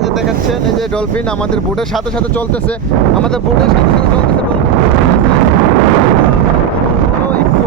এই যে দেখাচ্ছেন, এই যে ডলফিন আমাদের বোটের সাথে সাথে চলতেছে, আমাদের বোটের সাথে সাথে চলতেছে ডলফিন। একটু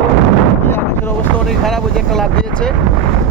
আকাশের অবস্থা অনেক খারাপ, ওই যে একটা লাফ দিয়েছে,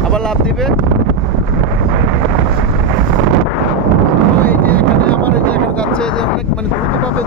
আবার লাফ দিবে। এই যে এখানে আমার এই যে এখানে যাচ্ছে, এই যে অনেক মানে দ্রুতভাবে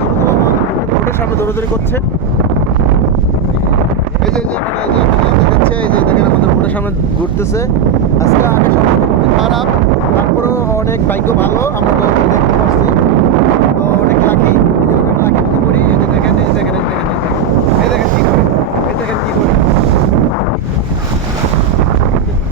বোটের সামনে দৌড়াদৌড়ি করছে। এই যে এখানে দেখাচ্ছে, এই যে দেখেন আমাদের বোটের সামনে ঘুরতেছে। আজকে আকাশ খুবই খারাপ, তারপরেও অনেক ভাগ্য ভালো, আমরা ডলফিন দেখতে পাচ্ছি। তো অনেক লাকি, অনেক লাকি মনে করি। এই যে দেখেন, এই দেখেন, এই দেখেন কি করে, এই দেখেন কি করে,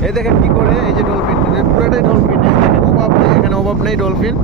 এই দেখেন কি করে। এই যে ডলফিন, পুরোটাই ডলফিন। এই দেখেন অভাব নেই, এখানে অভাব নেই ডলফিন।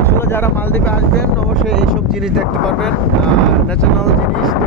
আসলে যারা মালদ্বীপে আসবেন অবশ্যই এইসব জিনিস দেখতে পারবেন, ন্যাচারাল জিনিস। তো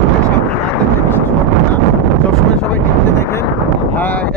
চোখের সামনে না দেখলে বিশ্বাস করবেন না। সবসময় সবাই টিভিতে দেখেন,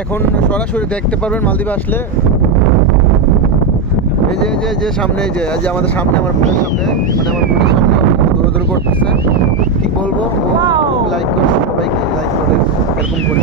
এখন সরাসরি দেখতে পারবেন মালদ্বীপে আসলে। এই যে যে সামনে, এই যে আমাদের সামনে, আমার বোটের সামনে, মানে আমার বোটের সামনে দৌড়াদৌড়ি করতেছে। কি বলবো, লাইক করে, সবাইকে লাইক করে এরকম করে।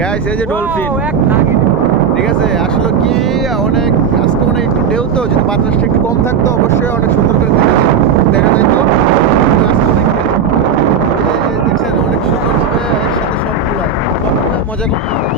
গাইস এই যে ডলফিন, ঠিক আছে। আসলে কি অনেক আজকে অনেক একটু ঢেউ, তো যদি বাতাসটা একটু কম থাকতো অবশ্যই অনেক সুন্দর করে দেখা যেত। আজকে অনেক দেখছেন অনেক সুন্দরভাবে একসাথে সবগুলো মজা করতেছে।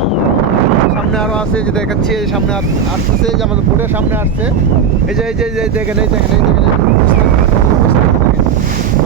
সামনে আরো আছে, যে দেখাচ্ছি সামনে আসতেছে, যে আমাদের বোটের সামনে আসছে। এই যে দেখেন, এই দেখেন,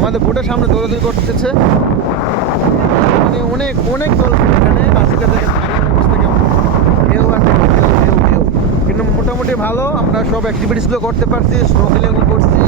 আমাদের বোটের সামনে দৌড়াদৌড়ি করতেছে। মানে অনেক অনেক ডলফিন এখানে। আজকে দেখেন অবস্থা কেমন, ঢেউ আর ঢেউ। কিন্তু মোটামুটি ভালো, আমরা সব অ্যাক্টিভিটিসগুলো করতে পারছি, স্নোকেলিংও করছি,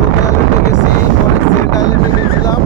লোকাল আইল্যান্ডে গেছি, পরে সেন্ট আইল্যান্ডে গেছিলাম।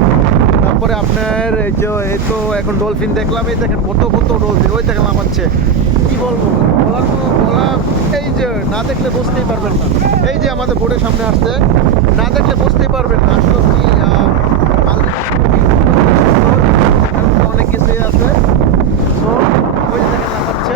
তারপরে আপনার এই যে এই তো এখন ডলফিন দেখলাম, এই দেখেন কত ডলফিন, ওই দেখলাম আমাচ্ছে। কি বলবো, বলা এই যে না দেখলে বুঝতেই পারবেন না। এই যে আমাদের বোর্ডের সামনে আসছে, না দেখলে বুঝতেই পারবেন না আসলে কি অনেক কিছুই আছে। তো ওই যে দেখেন লাফাচ্ছে,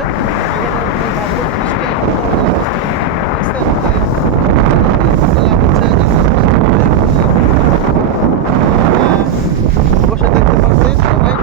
অবশ্যই দেখতে পাচ্ছেন সবাই,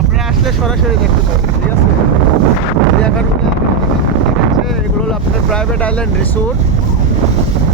আপনারা আসলে সরাসরি দেখতে পাবেন, ঠিক আছে। এখন দেখাচ্ছে এগুলো হলো আপনার প্রাইভেট আইল্যান্ড রিসোর্ট।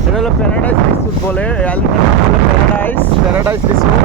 এটা হলো প্যারাডাইস রিসোর্ট বলে, এই আইল্যান্ডের নাম হলো প্যারাডাইস রিসোর্ট।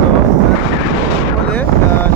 তো বলে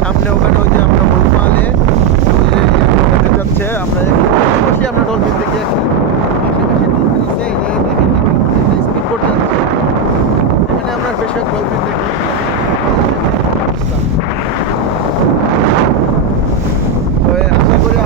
সামনে ওখানে ওই যে আমরা হলুমালে ওখানে যাচ্ছে, আমরা বসে আমরা ডলফিন দেখি। পাশাপাশি ডলফিন আছে, এই যে দেখেন স্পিড বোট যাচ্ছে, এখানে আমরা বেশিরভাগ ডলফিন দেখি। তো আশা করি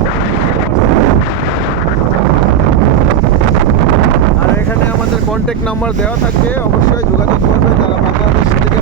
আর এখানে আমাদের কন্ট্যাক্ট নাম্বার দেওয়া থাকবে, অবশ্যই যোগাযোগ করবেন যারা বাংলাদেশ থেকে